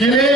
ini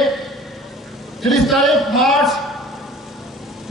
30 tarik Mac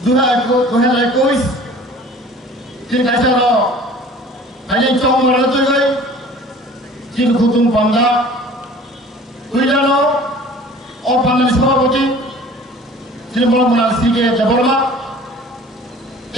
2021 তিনি কাইসার আইনে চং মারা তুই গই চিন খুতুম পান্দা উইলানো ও পান্নানি সভাপতি তিনি বলমুনা সিকে দেবর্মা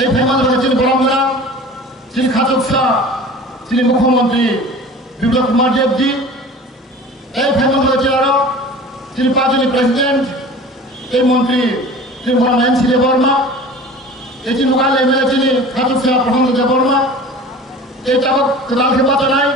এই ফেমাস তিনি বলমুনা তিনি খাতুক শাহ তিনি মুখ্যমন্ত্রী বিপ্লব কুমার দেবজি এই ফেমাস তিনি পাঁচজনী প্রেসিডেন্ট এই মন্ত্রী তিনি বলম এনসি দেবর্মা এই লোকাল এমএলএ তিনি খাতুক শাহ প্রশান্ত দেবর্মা এই চাবক লালকে পাতা নাই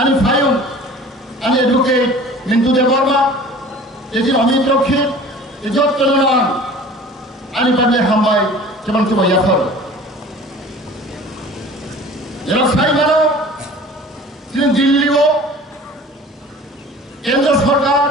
আমি ফায়ুন আমি এডুকেট মিন্টু দেবর্মা এই অমিত রক্ষিত ইজত চলনান আমি পাবলে হামবাই যেমন কি ইয়াফর যারা সাই মানো তিনি দিল্লিও কেন্দ্র সরকার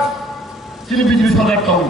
তিনি বিজেপি সরকার তখন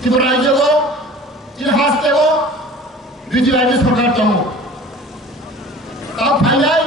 ত্রিপুরা রাজ্যও তিনি হাসতেও বিজেপি রাজ্য সরকার তখন তাও ফাইনাল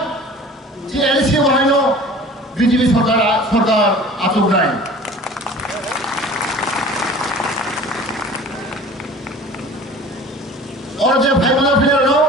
যে এলসি বাহিনী বিজেপি সরকার আটক নাই और जो फाइनल फिर नो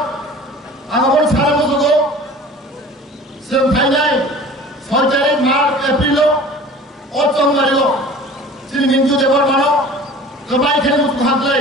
आगमन सारा मुझको सेम फाइनल 6 तारीख मार्च अप्रैल और चंगारियो सिर्फ हिंदू देवर मानो कबाई खेल मुझको हाथ ले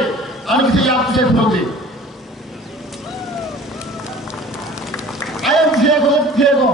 और किसी आप से खोलते आये मुझे को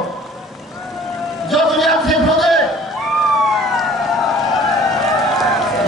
जो तुम्हें आप से खोलते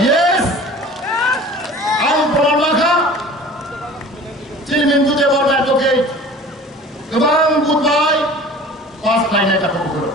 यस हम प्रमाण का Mintu Dewa advocate Kebang goodbye pas lainnya tak berguru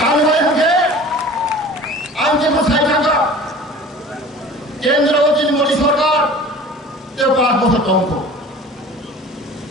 kalau saya hake anje pasai tangga kendra ojin modi sarkar te 5 বছর তংক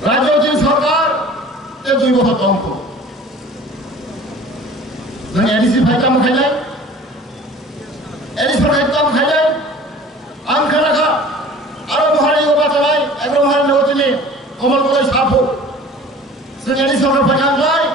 রাজ্য ojin সরকার te 2 বছর তংক ধরে এডিসি ফাইটাম খাইলাই এডিসি ফাইটাম খাইলাই angka naga, arah mahari obat lain, agak mahari lewat ini, komal kolai sapu, sejadi seorang pegang lain,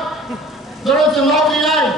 dorong celok di lain,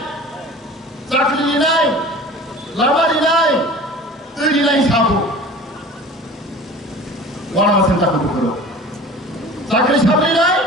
sakri di lain, lama di lain, di lain sapu, warna masih tak berguru, sakri sapu di lain,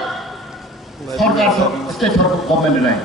सरकार state government di lain,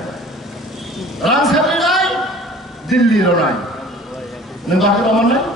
rang sapu di lain, Delhi lo lain, nenggak keroman lain.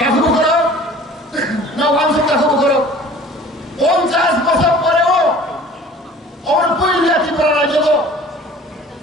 কাকু করো না ওয়াংশ কাকু করো 50 বছর পরেও আমার পইলিয়া ত্রিপুরা রাজ্য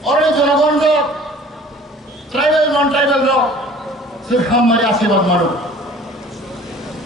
অরে জনগণ ট্রাইবেল নন ট্রাইবেল সে খামারি আশীর্বাদ মানো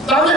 তাহলে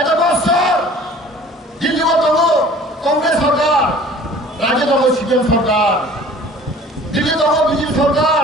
এত বছর দিল্লিও তবু কংগ্রেস সরকার রাজ্যে তবু সিপিএম সরকার দিল্লি তবু বিজেপি সরকার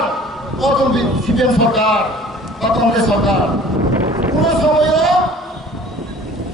প্রথম সিপিএম সরকার কংগ্রেস সরকার কোন সময়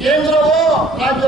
কেন্দ্র ও রাজ্য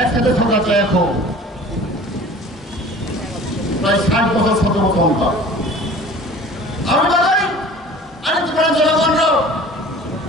একসাথে সরকার চায় প্রায় 60 বছর 70 বছর অন্তর আমি বাগাই আমি ত্রিপুরা জনগণ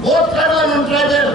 বহুত ট্রাইবেল নন ট্রাইবেল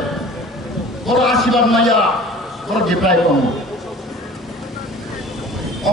বড় আশীর্বাদ মাইয়া বড় ডিপ্রাই কম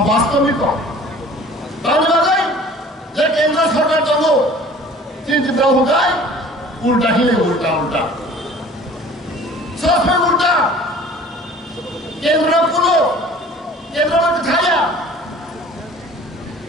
বাস্তবিক আমি বাগাই যে কেন্দ্র সরকার তবু चिंता होता है उल्टा ही नहीं उल्टा उल्टा सच में उल्टा केंद्र में दिखाया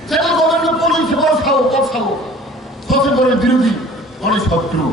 सेंट्रल गवर्नमेंट पुलिस बस खाओ कब खाओ सबसे बड़े विरोधी बड़े शत्रु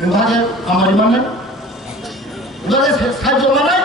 विभागे हमारी माने उधर साइड माने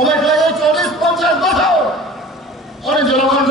अमेक लगे 40-50 बसाओ और जनगण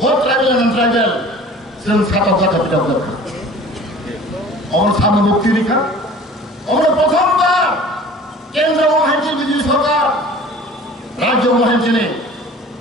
बहुत ट्राइबल नन ट्राइबल सिर्फ सात का पिता আমার সামনে মুক্তি রেখা আমরা প্রথমবার কেন্দ্র মহাঞ্চল বিজেপি সরকার রাজ্য মহাঞ্চলে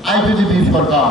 আইপিজিপি সরকার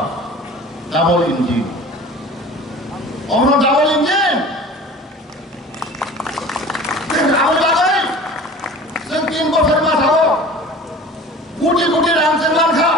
ডাবল ইঞ্জিন আমরা ডাবল ইঞ্জিন আমরা বাগাই 3 বছর মাথাও কোটি কোটি রামচের মানখা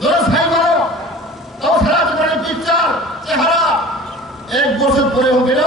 ধরে সাই মারো তাও সারা জীবনের পিকচার চেহারা 1 বছর পরে হয়ে গেল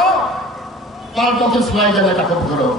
পাঁচ বছর সেলাই যাবে টাকা করো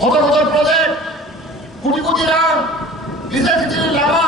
কত কত প্রজেক্ট কোটি কোটি রাম বিশেষ কিছু লাভা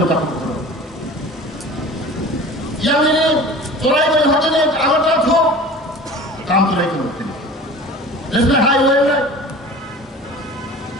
জন্য তাকে করো ইয়ামিনি তোরাই বলে হাতে নিয়ে আগরতলা থোক কাম তোরাই করতে ন্যাশনাল হাইওয়ে নাই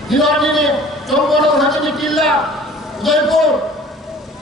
হিরানি চম্বল হাতে কিল্লা উদয়পুর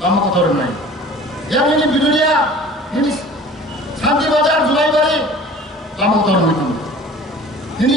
কাম কথা নাই ইয়ামিনি বিদুরিয়া শান্তিবাজার জুলাইবাড়ি কাম কথা হইত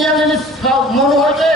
ইয়ামিনি মনো হইতে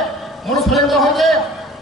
মনুষ্যেন্দ্র হইতে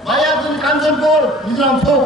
ভাইয়াতুল কাঞ্চনপুর নিজাম থোক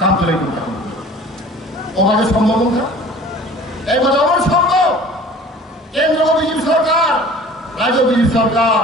কাম তোরাই করতে ওভাবে সম্ভব না এই কথা আমার সম্ভব কেন্দ্র বিজেপি সরকার রাজ্য বিজেপি সরকার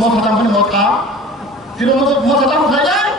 মথা মানে মথা তৃণমূল মথা দাম খাই যায়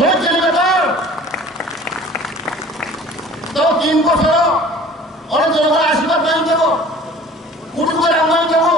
রোজ বেকার তো 3 বছর অনেক জনগণের আশীর্বাদ নাই দেবো কোটি কোটি রামায়ণ দেবো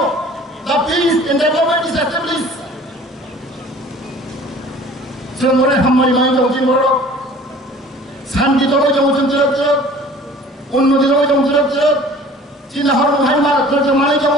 the peace in development is establish সে মনে হাম্মারি মাই দেবো 3 বড় শান্তি তবে যেমন চলতে উন্নতি তবে যেমন চলতে চিন্তা হরম ভাই মারে যাব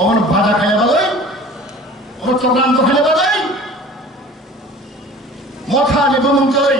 অমন বাধা খাইলে বাজাই ওর চক্রান্ত খাইলে বাজাই মথা নিবন্ধন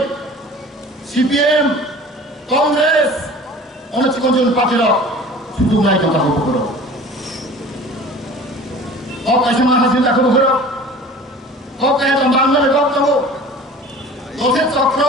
সিপিএম কংগ্রেস অনেক কজন পার্টির সুযোগ নাই কথা হবো করো কাছে মা হাসি দেখো করো কাছে বাংলার কক যাবো দশের চক্র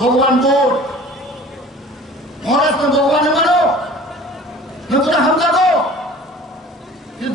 ভগবানপুর মহারাষ্ট্র ভগবানের মানো নতুন হাম যাবো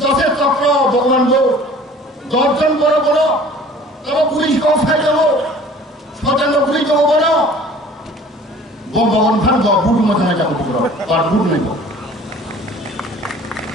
দশের চক্র ভগবানপুর 10 জন বড় বড় তবে পুলিশ কফায় যাবো 57 পুলিশ যাবো বড় ভগবান ভার বুট মধ্যে যাবো আর বুট নেব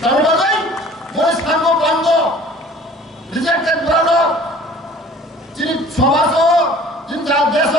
তার বাজাই মনে সাঙ্গ পাঙ্গ রিজেক্টেড বড় যিনি সমাজ যিনি যার দেশ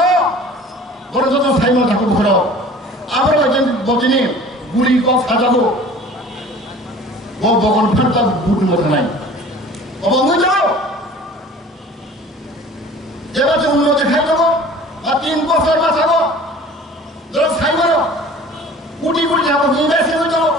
বড় যত সাইমন থাকো ঘর আবার বদিনী গুড়ি কক সাজাবো ভগবান ভার তার বুট মধ্যে নাই অবঙ্গ যাও এবার যে উন্নতি খাই দেবো আর 3 বছর বাঁচাবো ধরো সাইমন কোটি কোটি যাবো ইনভেস্ট হয়ে যাবো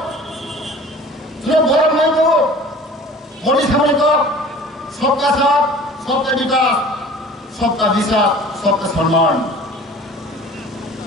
বড় নাই দেবো মোদী সামনে তো सबका साथ सबका विकास सबका दिशा सबका सम्मान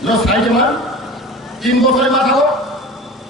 जो साइड में 3 বছরে মাথাও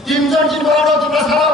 3 জন কি বড় তোমরা ছাড়ো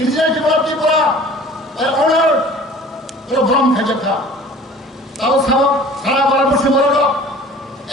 ইনজিনিয়ার কি বড় ত্রিপুরা অনার পুরো ভ্রম খেয়ে খা তাও সব সারা বারো বছর বড়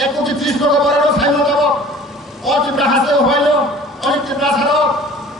1 কোটি 30 লক্ষ বড় সাইন দেব ও ত্রিপুরা হাসে হইল অনেক ত্রিপুরা ছাড়ো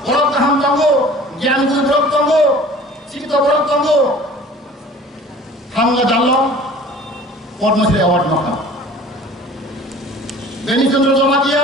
বড় কাহাম তঙ্গ জ্ঞানগুলি বড় তঙ্গ শিক্ষিত বড় তঙ্গ হামলা জানলাম পদ্মশ্রী অ্যাওয়ার্ড মাখা বেনিচন্দ্র জমাতিয়া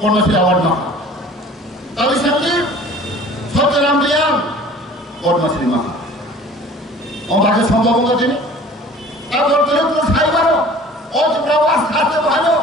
পদ্মশ্রী অ্যাওয়ার্ড মাখা তাদের সাথে সত্যরাম রিয়ান পদ্মশ্রী মাখা আমাকে সম্ভব তিনি তারপর তো সাইবারও অজ হাতে ভালো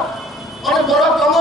অনেক বড় তঙ্গ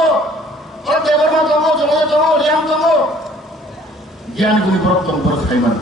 অনেক দেবর্মা তঙ্গ জমায় তঙ্গ রিয়ান তঙ্গ জ্ঞানগুলি বড় তঙ্গ বড় সাইবার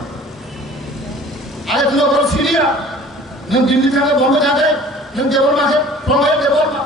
আগে তুমি বড় সিরিয়া नों दिल्ली थांगे बम्बे थांगे नों देवरमाखे प्रमेय देवरमा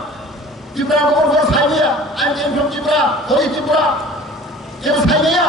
त्रिपुरा बड़ साइनिया आई एम फ्रम त्रिपुरा हरि त्रिपुरा केउ साइनिया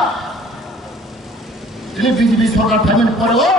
তিনি বিজেপি সরকার ফ্যামিলি পরেও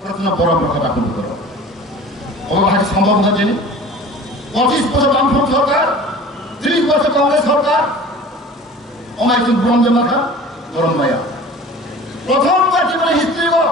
প্রশ্ন বড় কথা বলতে করো ওভাবে সম্ভব না জানি 25 বছর বামফ্রন্ট সরকার 30 বছর কংগ্রেস সরকার অমাই কিন্তু বন্ধে মাথা গরম মায়া প্রথমবার জীবনে হিস্ট্রি গো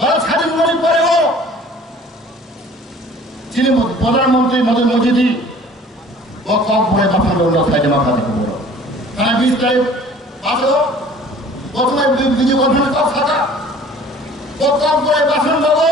ভারত স্বাধীন হওয়ার পরেও তিনি প্রধানমন্ত্রী মদন মজিদি ও কম পড়ে মাথা লোক সাইডে মাথা থেকে বড় তারা 20 তারিখ আসো প্রথমে বিজেপি গভর্নমেন্ট কম থাকা ও কম করে বাসন দেবো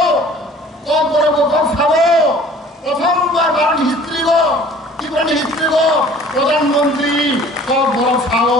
কম করে কম খাবো প্রথমবার ভারত হিস্ট্রি গো ত্রিপুরানি হিস্ট্রি গো প্রধানমন্ত্রী কম বড় খাও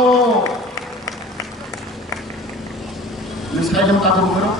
সাইডে কাপড় করো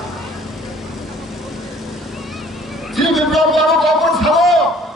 তিনি বিপ্লব যাবো কখন খাবো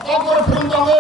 কখন ফিল্ম যাবো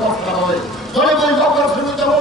কথা হবে জনে বলি কখন ফিল্ম যাবো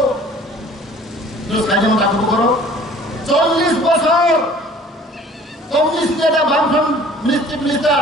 সাইডে কাপড় করো 40 বছর কমিউনিস্ট নেতা বামফ্রন্ট মিনিস্টার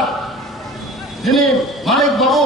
যিনি মানিক বাবু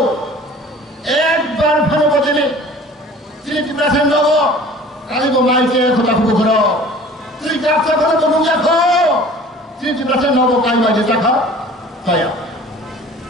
একবার ফেলে বসেনি তিনি ত্রিপুরা যাব কালিব মাইকে কথা খুব ঘর তুই ব্যবসা করে বলুন দেখো তিনি ত্রিপুরা নব কাই মাইকে দেখা তাইয়া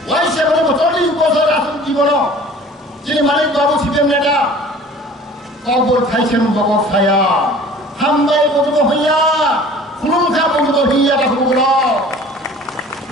Y7 40 বছর আসুন জীবন যিনি মানিক বাবু সিপিএম নেতা কবর খাইছেন বকর খায়া হামবাই বন্ধ হইয়া খুলুমখা বন্ধ হইয়া দেখো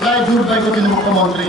লাই দুর্ভাগ্য তিনি মুখ্যমন্ত্রী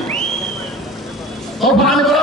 অভ্যান করা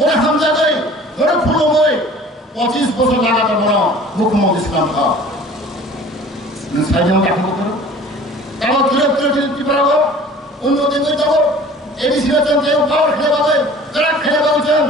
ওরা হামজা দেয় ওরা ফুলো বই 25 বছর লাগাতে বড় মুখ্যমন্ত্রী ছিলাম সাইজন দেখো করো তারা কি পারবো উন্নতি করে যাবো এডিসি হচ্ছেন কেউ পাওয়ার খেলে পাবে যারা খেলে পাচ্ছেন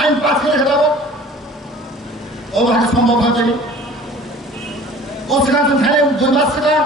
আইন পাস করে খেলাবো ও ভাগে সম্ভব হয়েছে ও সেখানে খেলে 2 মাস থেকে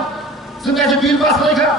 সেখানে বিল পাস রেখা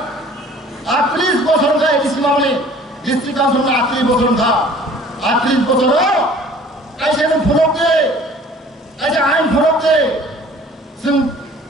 38 বছর का एडीसी मामले डिस्ट्रिक्ट काउंसिल में 38 बছর था 38 বছর ऐसे में फरोक दे ऐसे आइन फरोक दे जों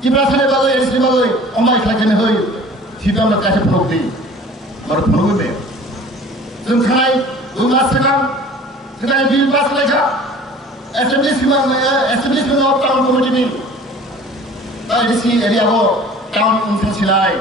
इब्राहिम बागै एडीसी बागै अमाय खालामनो होय सिगांनो कासे फरोक दे मार फरोक दे जों खानाय 2 मास सिगां जों बिल पास लेखा establishment of town committee bill ADC area को टाउन उनसे सिलाय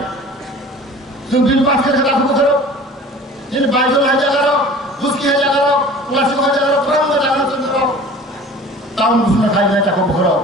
जों बिल पास करके लागू करो जिन 22,000 करो उसकी 1000 करो 50,000 करो काम जाना करो टाउन उसमें खाई जाए ताको करो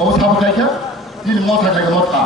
और सब खाई क्या जिन मौत है मौत का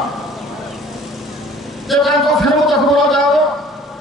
तो काम को फिर मौत को बोला जाओ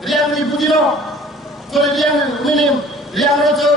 रियांग नी बुझिनो तो रियांग मिनी रियांग रचन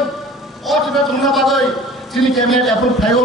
और तो तुमना बागै जिन कैबिनेट अप्रूव खायो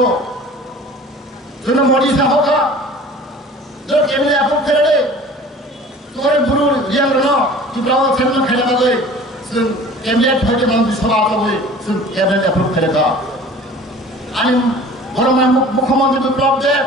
जो मोदी साहब का जो कैबिनेट अप्रूव करे তোরে বুড়ো রিয়াং রনো ইব্রাহিম সেলমান খেলা বাগৈ जों कैबिनेट হইতে মন্ত্রী সভা হবে जों कैबिनेट अप्रूव খেলেকা আমি বর্তমান মুখ্যমন্ত্রী বিপ্লব দেব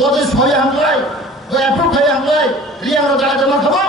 ও যে সই হামলাই ও অ্যাপ্রুভ হয়ে হামলাই রিয়াং জায়গা জমা খাবো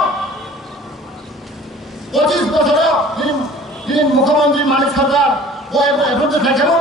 25 বছর যিনি মুখ্যমন্ত্রী মানিক সরকার ও অ্যাপ্রুভ খাই খাবো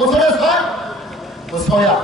ও সরে ছয় ও ছয়া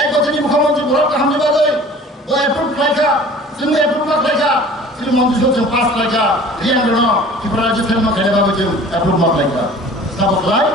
এক বছর মুখ্যমন্ত্রী ভরত হামদি বাগৈ वो अप्रूव लाइका जों अप्रूव मत लाइका जों मंत्री जों पास लाइका रियां दनो किफ्राज सेल मा खेले बाबो जों अप्रूव मत लाइका साबलाय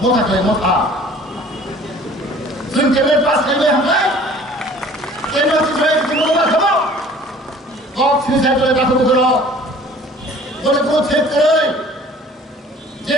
मोथा खेले मोथा जों केबिनेट पास खेले हमलाय केबिनेट से जों मा खबो और सिनि साइड ला खबो करो बोले को चेक करे जे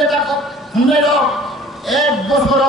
नेता को हमने लो एक बছর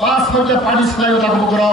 पास होके पार्टी सलायो खबो करो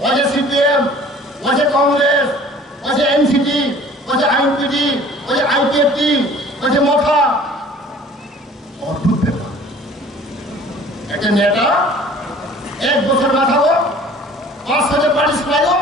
वजह सीपीएम वजह कांग्रेस वजह एनसीटी वजह आईपीटी वजह आईपीएफटी वजह मोथा और दूध पेपर एक नेता एक बছর ना था वो 5 पार्टी सलायो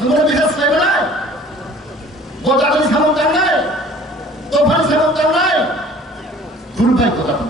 हमारे विकास सलायो नहीं वो दादी सामने करना है तो फल सामने करना है दुर्भाग्य को करना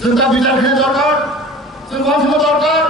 जनता विचार करने दरकार जों मानसिनो दरकार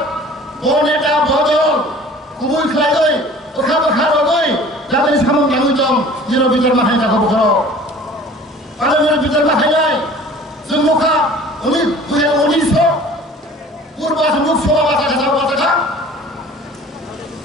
ओ नेता बदल कुबुय खालाय अखा बखा रगै दानि सामन गाङै दं जेराव बिचार माहाय जाखौ बखरो आरो जेराव बिचार माहायनाय जों मखा उनि 2019 पूर्वास लोकसभा बाथा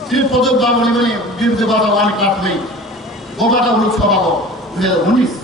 तीन पदक बाबुनि बनि बिरदे बाथा वाली काटबै गोबाटा लोकसभा को 2019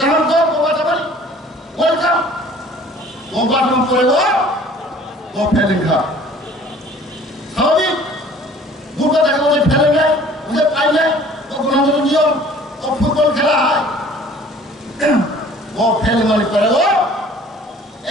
तहन को गोबाटा बनि वेलकम गोबाटा में पड़ेगो वो फैलेंगा सभी गुर्दा देखो वो फैलेंगे उसे पाएंगे वो गुनाहों नियम और फुटबॉल खेला है वो फैलने वाली पड़ेगो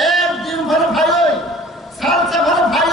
एक दिन भर भाई साल से भर भाई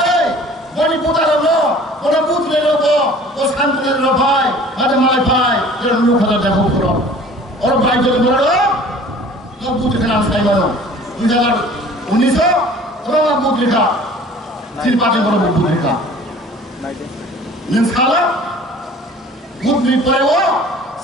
बनी पुता लो वो बूथ ले लो वो शांत ले लो भाई अरे माय भाई ये लोग खतर देखो करो और भाई जो बोलो तो बूथ के नाम सही मानो 2019 तो बूथ लिखा तीन पार्टी बड़े बूथ लिखा निंसाला बूथ लिख पड़े वो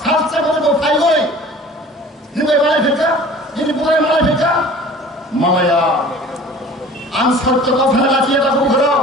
साल से भर वो भाई होए निबे वाले फिरका निबे पुरे माले फिरका माया आंसर तो का फैला चाहिए ताको करो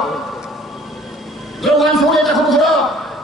रोगान सोने ताको करो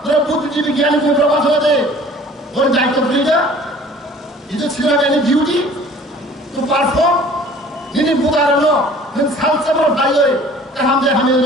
रो बुद्धि जी विज्ञान को प्रवास होते और दायित्व प्लीजा इधर सिरा वाली ड्यूटी तो परफॉर्म निनी बुदारनो निन साल से भर भाई होए हम हमें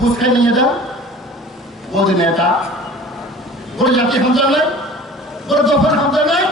घुस खाई नहीं था वो दिन नेता वो जाति हम जान नहीं वो दोपहर हम जान नहीं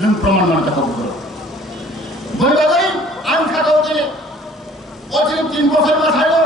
निन प्रमाण मानता कब करो बोले बाबा आम खाता होते और जिन 3 बছর না খাইলো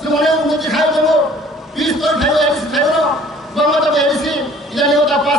জীবনে উন্নতি খাই দেবো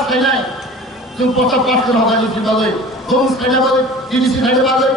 खायनाय जों प्रस्ताब पास खालामनो हागासिनो बागै होम्स खायनाय बागै डिडिसि खायनाय बागै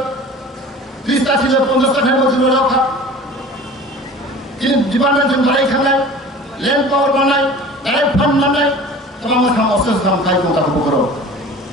30 टा सिले 50 टा खायनाय बागै रावखा दिन डिपार्टमेन्ट जों बानायखांनाय लेन्ड पावर बानाय डाइरेक्ट फान्ड मोननाय तमाम काम असेस काम खाय कोंताखौ बखरो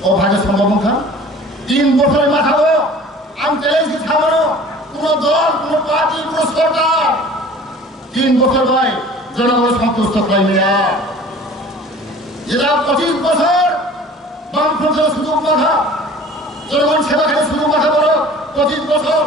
ও ভাগে সম্ভাবনা 3 বছরের মাথাও আমি চ্যালেঞ্জ খামানো কোন দল কোন পার্টি কোন সরকার 3 বছর ভাই জনগণ সন্তুষ্ট পাইনি না যেটা 25 বছর বামফ্রন্টের সুযোগ মাথা জনগণ সেবা খাই সুযোগ মাথা বড় 25 বছর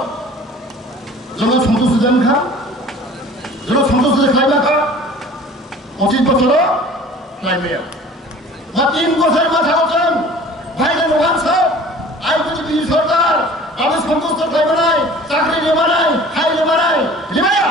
জনগণ সন্তুষ্ট দেন খা জনগণ সন্তুষ্ট খাই মাথা 25 বছর ক্লাইমেয়া বা 3 বছরের মাথা হচ্ছেন ভাইদের ওয়ান্স আইপিটিভি সরকার আমি সন্তুষ্ট খাইবে নাই চাকরি নেবা নাই খাইলে মারাই লিবায়া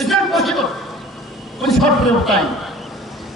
is not possible in short period of time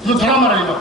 जो धरा माराई ना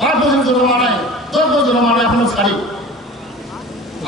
5 বছর ধরে মারাই 10 বছর ধরে মারাই আপনার সারি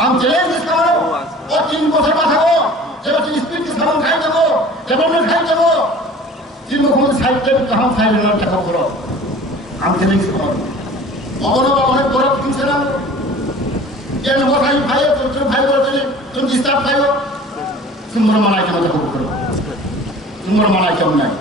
हम চ্যালেঞ্জ দিস কারো ও 3 বছর মাথাও যেটা স্পিড কি সামান খাই দেবো ডেভেলপমেন্ট খাই দেবো 3 বছর সাইডে কাম খাই না টাকা করো हम চ্যালেঞ্জ করো অবনবা অনেক বড় কিনছে না কেন ভাই ভাই তো ভাই বলতে তুমি ডিস্টার্ব খাইও তোমরা মানাই কেন দেখো করো তোমরা মানাই কেমন নাই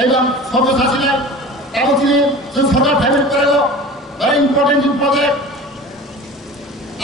এইবার সব শাসি নাই এবং তিনি সরকার ফ্যামিলি করে ভেরি ইম্পর্টেন্ট প্রজেক্ট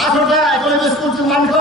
18টা ইকোনমিক স্কুল থেকে মানক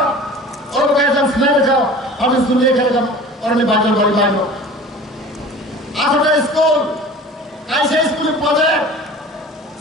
ওর কাছে সিনাই রেখাও আমি স্কুল লিখে রেখাম অরণি বাজার বাড়ি বাইনো 18টা স্কুল কাইসে স্কুলের প্রজেক্ট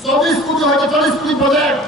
24 কোটি হয়তো 40 কোটি প্রজেক্ট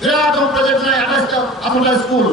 বিরাট প্রজেক্ট নাই 18টা স্কুল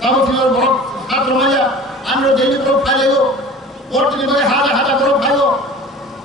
তাও ফির বড় ছাত্র মাইয়া আমরা ডেইলি করে ফাইলেগো ওর থেকে হাজার হাজার করে ফাইলো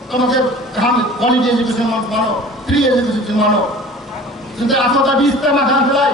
তোমাকে हम क्वालिटी एजुकेशन मानो फ्री एजुकेशन मानो কিন্তু 18টা 20টা মাথা ফেলাই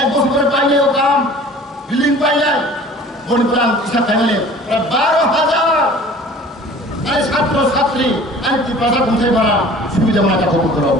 এক বছর করে পাইলে ও কাম বিল্ডিং পাইলে বড়িপুরান কিসা ফ্যামিলি প্রায় 12,000 আরে ছাত্র ছাত্রী আমি কি পাশা পৌঁছাই পারা সুবিধা মাথা খবর করো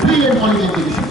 ফ্রি এন্ড কোয়ালিটি এডুকেশন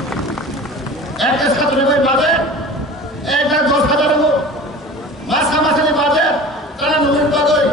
একটা ছাত্রের বই বাজেট 1,10,000 টাকা মাসে মাসে বাজেট তারা নুনের বাজেট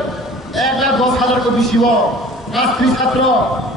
1,10,000 को बेसी हो क्लास 3 छात्र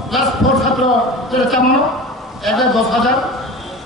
क्लास 4 छात्र तेरे चामनो 1,10,000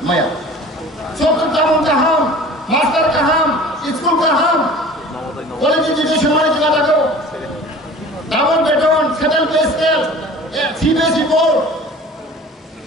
माया सब चामन का हम मास्टर का हम स्कूल का हम कॉलेज एजुकेशन वाले जगह जाओ डबल बेटन settle pay scale CBSE board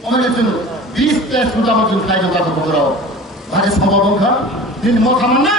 ओमे तुम 20 प्लस रुपया में तुम खाई जाता तो करो आगे संभव होगा दिन मो थामना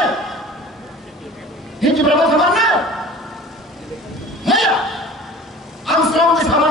हिंदी ब्रह्म थामना माया हम स्ट्रॉन्ग के सामने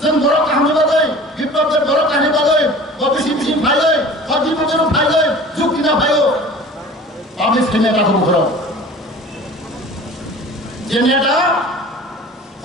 जों बर' काहानि बागै बिप्लबजों बर' काहानि बागै ओबिसि बिसि फाइलै हदिमजों फाइलै जुक्तिना फाइयो पाब्लिक सेनेटाखौ बुखरो जेनेटा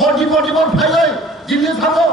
हदिमदिमन फाइलै दिल्ली थांगो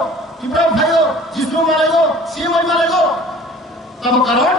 इब्राहिम फाइयो जिसु मालायगो सिवाय मालायगो तब कारण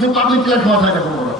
नों पाब्लिक प्लेट माथायखौ बुखरो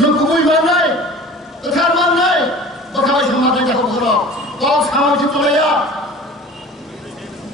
नों गुबै मानाय गोथार मानाय बखाबाय समाजनि जाखौ बुखरो गाव सामाजिक तलाया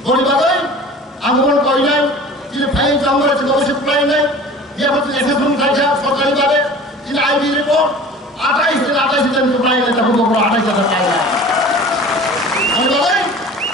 बरिबागै आंगन कइनाय दिनै फाइन जामरे गबसे प्लायनाय बेयावबो एसेसमेन्ट खायसा सरकारि बागै दिनै आईबी रिपोर्ट 28 दिन प्लायनाय जाखौ बुखरो 28,000 पाइला बरिबागै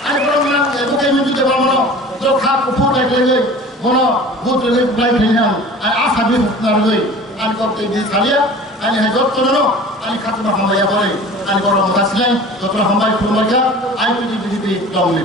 आइ प्रमाण एबुकेमिन जुदि बामनो जखा कुफुर लायगै बनो बुद्रगै प्लायनाय आइ आसा बि नारगै आइ गबते बि सालिया आइ हेजतनो आइ खातमा हामबाया बरै आइ गरम गासिनाय जत्र हामबाय खुलुमबाय आइ पिडि बिडिपि दमनि